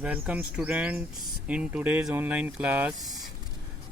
Welcome students in today's online class.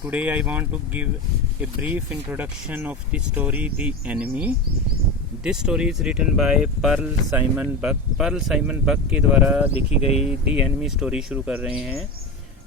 Today I want to give a brief introduction of the story The Enemy. This story is written by Pearl Simon Buck. Pearl Simon Buck के द्वारा लिखी गई The Enemy story शुरू कर रहे हैं.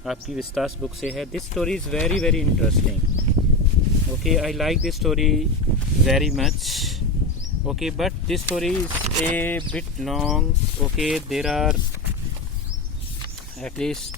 आपकी Vistas book से है. This story is very interesting. Okay, I like this story very much. Okay, but this story is a bit long. Okay, there are at least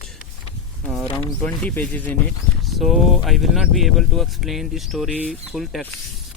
around 20 pages in it, so I will not be able to explain the story full text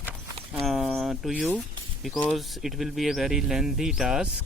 to you because it will be a very lengthy task.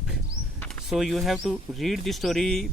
So you have to read the story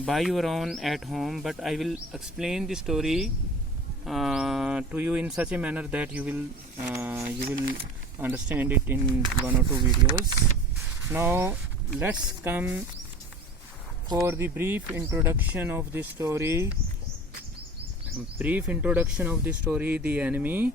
by your own at home, but I will explain the story to you in such a manner that you will understand it in one or two videos. Now let's come for the brief introduction of the story. The Enemy.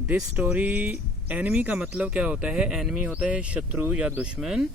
This story, enemy का मतलब क्या होता है? enemy होता है शत्रु या दुश्मन.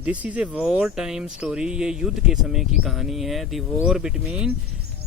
This is a war time story. ये युद्ध के समय की कहानी है. The war between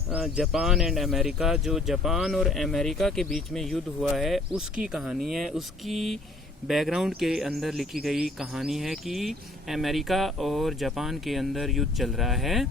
Japan and America, जो जापान और अमेरिका के बीच में युद्ध हुआ है उसकी कहानी है. उसकी बैकग्राउंड के अंदर लिखी गई कहानी है कि अमेरिका और जापान के अंदर युद्ध चल रहा है.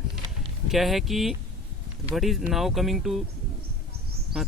क्या है कि what is now coming to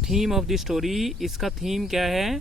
theme of the story. इसका थीम क्या है?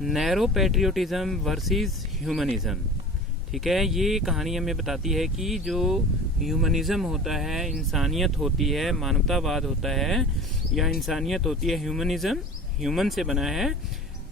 Narrow patriotism versus humanism. ठीक है, ये कहानी हमें बताती है कि जो ह्यूमनिज्म होता है, इंसानियत होती है, मानवतावाद होता है या इंसानियत होती है, ह्यूमनिज्म ह्यूमन से बना है.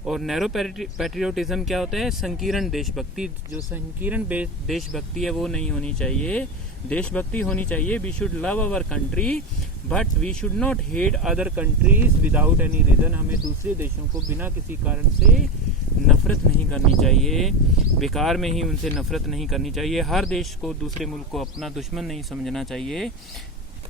और नैरो पैट्रियोटिज्म क्या होता है? संकीर्ण देशभक्ति. जो संकीर्ण देशभक्ति है वो नहीं होनी चाहिए. देशभक्ति होनी चाहिए. We should love our country but we should not hate other countries without any reason. हमें दूसरे देशों को बिना किसी कारण से नफरत नहीं करनी चाहिए. बेकार में ही उनसे नफरत नहीं करनी चाहिए. हर देश को, दूसरे मुल्क को अपना दुश्मन नहीं समझना चाहिए.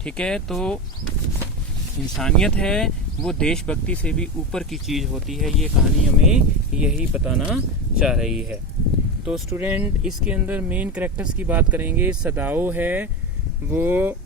ठीक है, तो इंसानियत है वो देशभक्ति से भी ऊपर की चीज़ होती है. ये कहानी हमें यही बताना चाह रही है. तो स्टूडेंट, इसके अंदर मेन कैरेक्टर्स की बात करेंगे. सदाओ है, वो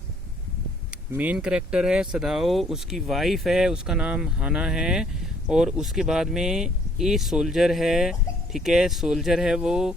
मेन कैरेक्टर है. सदाओ उसकी वाइफ है, उसका नाम हाना है. और उसके बाद में ए सोल्जर है. ठीक है, सोल्जर है वो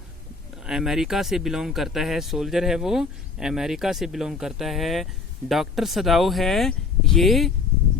अमेरिका से बिलोंग करता है. सोल्जर है वो अमेरिका से बिलोंग करता है. डॉक्टर सदाओ है, ये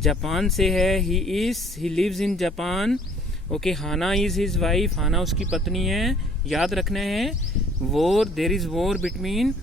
जापान से है. He lives in Japan. Okay, Hana is his wife. Hana उसकी पत्नी है. याद रखना है, war, there is war between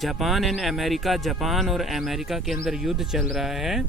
Japan and America. Japan और अमेरिका के अंदर युद्ध चल रहा है.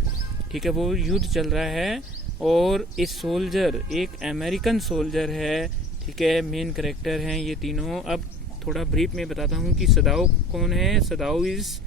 ठीक है, वो युद्ध चल रहा है. और इस सोल्जर एक अमेरिकन सोल्जर है. ठीक है, मेन कैरेक्टर हैं ये तीनों. अब थोड़ा ब्रीफ में बताता हूँ कि सदाओ कौन है. सदाओ इज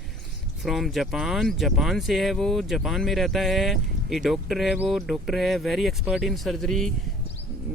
फ्रॉम जापान. जापान से है वो, जापान में रहता है. ये डॉक्टर है, वो डॉक्टर है, वेरी एक्सपर्ट इन सर्जरी.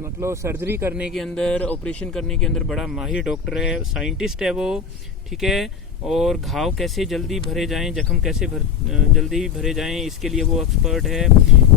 मतलब सर्जरी करने के अंदर, ऑपरेशन करने के अंदर बड़ा माहिर डॉक्टर है. साइंटिस्ट है वो. ठीक है, और घाव कैसे जल्दी भरे जाएं, जख्म कैसे जल्दी भरे जाएं, इसके लिए वो एक्सपर्ट है.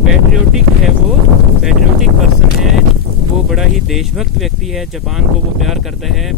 पैट्रियोटिक है वो, पैट्रियोटिक पर्सन है वो. बड़ा ही देशभक्त व्यक्ति है. जापान को वो प्यार करता है.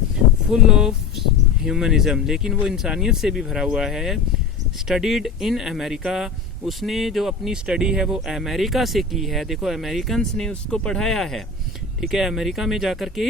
फुल ऑफ ह्यूमनिज्म, लेकिन वो इंसानियत से भी भरा हुआ है. Studied in America. उसने जो अपनी स्टडी है वो अमेरिका से की है. देखो, अमेरिकन्स ने उसको पढ़ाया है. ठीक है, अमेरिका में जाकर के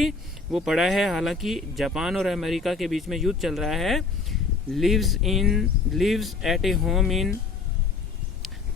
वो पढ़ा है. हालांकि जापान और अमेरिका के बीच में युद्ध चल रहा है. Lives at a home in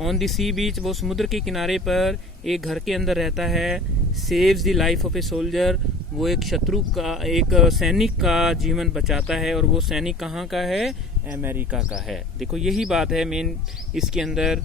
on the sea beach. वो समुद्र के किनारे पर एक घर के अंदर रहता है. Saves the life of a soldier. वो एक शत्रु का, एक सैनिक का जीवन बचाता है. और वो सैनिक कहाँ का है? अमेरिका का है. देखो, यही बात है मेन इसके अंदर.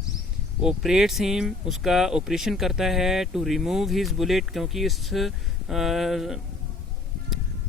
ऑपरेट्स हिम, उसका ऑपरेशन करता है. टू रिमूव हिज बुलेट, क्योंकि इस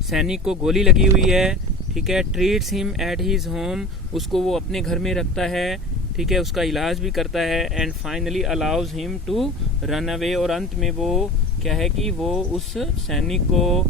सैनिक को गोली लगी हुई है. ठीक है, treats him at his home. उसको वो अपने घर में रखता है. ठीक है, उसका इलाज भी करता है. And finally allows him to run away. और अंत में वो क्या है कि वो उस सैनिक को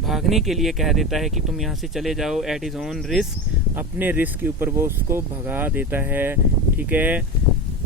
भागने के लिए कह देता है कि तुम यहाँ से चले जाओ. एट हिज ओन रिस्क, अपने रिस्क के ऊपर वो उसको भगा देता है. ठीक है,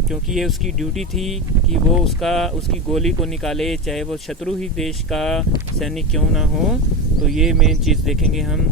क्योंकि ये उसकी ड्यूटी थी कि वो उसकी गोली को निकाले, चाहे वो शत्रु ही देश का सैनिक क्यों ना हो. तो ये मेन चीज़ देखेंगे हम.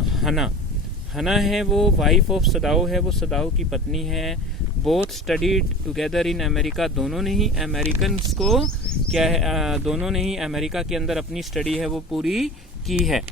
हना है वो वाइफ ऑफ सदाओ है, वो सदाओ की पत्नी है। Both studied together in America, दोनों ने ही अमेरिकन्स को क्या है, दोनों ने ही अमेरिका के अंदर अपनी स्टडी है वो पूरी की है।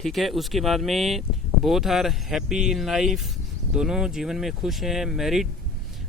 ठीक है, उसके बाद में both are happy in life, दोनों जीवन में खुश हैं। Married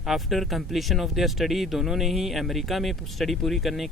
after completion of their study, दोनों ने ही अमेरिका में स्टडी पूरी करने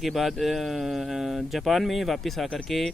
के बाद जापान में वापस आकर के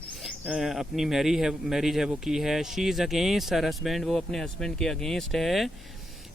अपनी मैरिज है वो की है। She is against her husband, वो अपने हस्बैंड के अगेंस्ट है।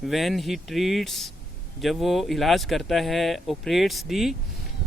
व्हेन ही ट्रीट्स, जब वो इलाज करता है, ऑपरेट्स दी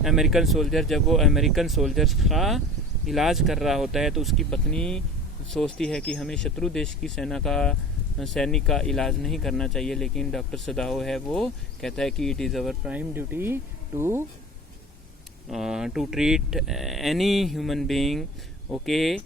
अमेरिकन सोल्जर, जब वो अमेरिकन सोल्जर्स का इलाज कर रहा होता है तो उसकी पत्नी सोचती है कि हमें शत्रु देश की सैनिक का इलाज नहीं करना चाहिए, लेकिन डॉक्टर सदाओ है वो कहता है कि it is our prime duty to treat any human being. Okay,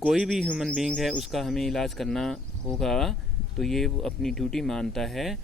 कोई भी ह्यूमन बीइंग है उसका हमें इलाज करना होगा, तो ये वो अपनी ड्यूटी मानता है।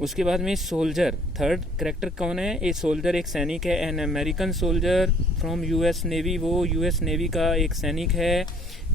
उसके बाद में सोल्जर, थर्ड करेक्टर कौन है? ए सोल्जर एक सैनिक है। An American soldier from US navy, वो यूएस नेवी का एक सैनिक है।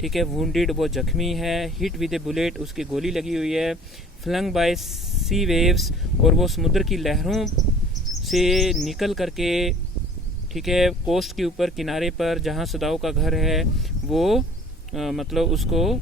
ठीक है, वुंडेड, वो जख्मी है। हिट विद ए बुलेट, उसकी गोली लगी हुई है। फ्लंग बाय सी वेव्स, और वो समुद्र की लहरों से निकल करके, ठीक है, कोस्ट के ऊपर किनारे पर जहाँ सदाओ का घर है वो मतलब उसको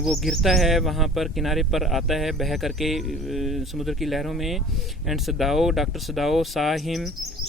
वो गिरता है, वहाँ पर किनारे पर आता है बह करके समुद्र की लहरों में। एंड सदाओ, डॉक्टर सदाओ सा हिम,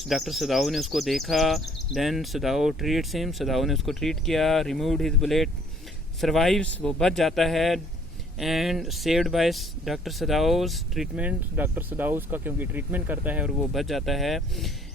डॉक्टर सदाओ ने उसको देखा। देन सदाओ ट्रीट्स हिम, सदाओ ने उसको ट्रीट किया। रिमूव्ड हिज बुलेट, सर्वाइव्स, वो बच जाता है। And saved by doctor Sadao's treatment, doctor Sadao's का क्योंकि ट्रीटमेंट करता है और वो बच जाता है।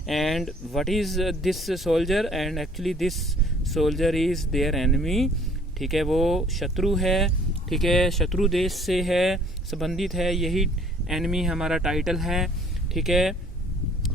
And what is this soldier? And actually this soldier is their enemy. ठीक है, वो शत्रु है। ठीक है, शत्रु देश से है, संबंधित है, यही एनिमी हमारा टाइटल है। ठीक है,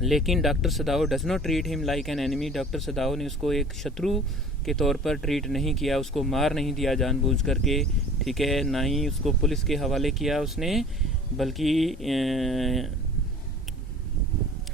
लेकिन doctor Sadao does not treat him like an enemy, doctor सदाओ ने उसको एक शत्रु के तौर पर ट्रीट नहीं किया, उसको मार नहीं दिया जानबूझ करके। ठीक है, ना ही उसको पुलिस के हवाले किया उसने, बल्कि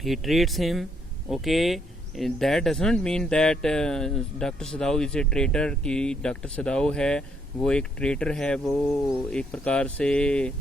ही treats him. Okay, that does not mean that doctor Sadao is a traitor, कि डॉक्टर सदाओ है वो एक ट्रेटर है, वो एक प्रकार से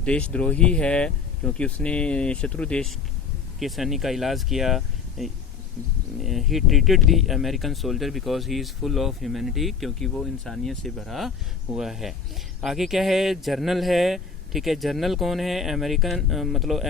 देशद्रोही है, क्योंकि उसने शत्रु देश के सैनिक का इलाज किया। He treated the American soldier because he is full of humanity, क्योंकि वो इंसानियत से भरा हुआ है। आगे क्या है? जर्नल है। ठीक है, जर्नल कौन है? अमेरिकन मतलब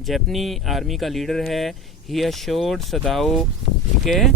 जापानी आर्मी का लीडर है। ही अश्योर्ड सदाओ, ठीक है,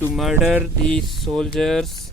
to murder the soldiers,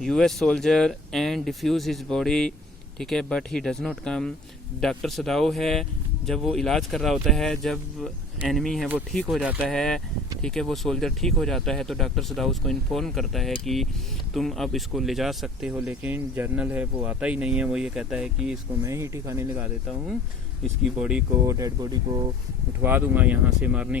US soldier, and diffuse his body. ठीक है, but he does not come. Doctor Sadao है, जब वो इलाज कर रहा होता है, जब एनिमी है वो ठीक हो जाता है, ठीक है, वो सोल्जर ठीक हो जाता है, तो डॉक्टर सदाओ उसको इन्फॉर्म करता है कि तुम अब इसको ले जा सकते हो, लेकिन जर्नल है वो आता ही नहीं है। वो ये कहता है कि इसको मैं ही ठिकाने लगा देता हूँ, इसकी बॉडी को, डेड बॉडी को उठवा दूंगा यहाँ से मारने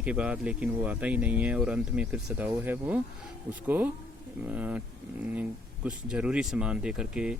के बाद, लेकिन वो आता ही नहीं है। और अंत में फिर सदाओ है वो उसको कुछ ज़रूरी सामान दे करके,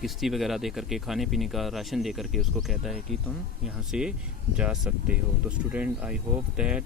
किस्ती वगैरह दे करके, खाने पीने का राशन दे करके उसको कहता है कि तुम यहाँ से जा सकते हो। तो स्टूडेंट, आई होप दैट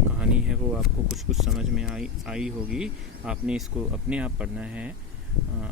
कहानी है वो आपको कुछ समझ में आई होगी। आपने इसको अपने आप पढ़ना है।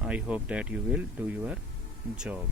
I hope that you will do your job.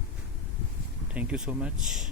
Thank you so much.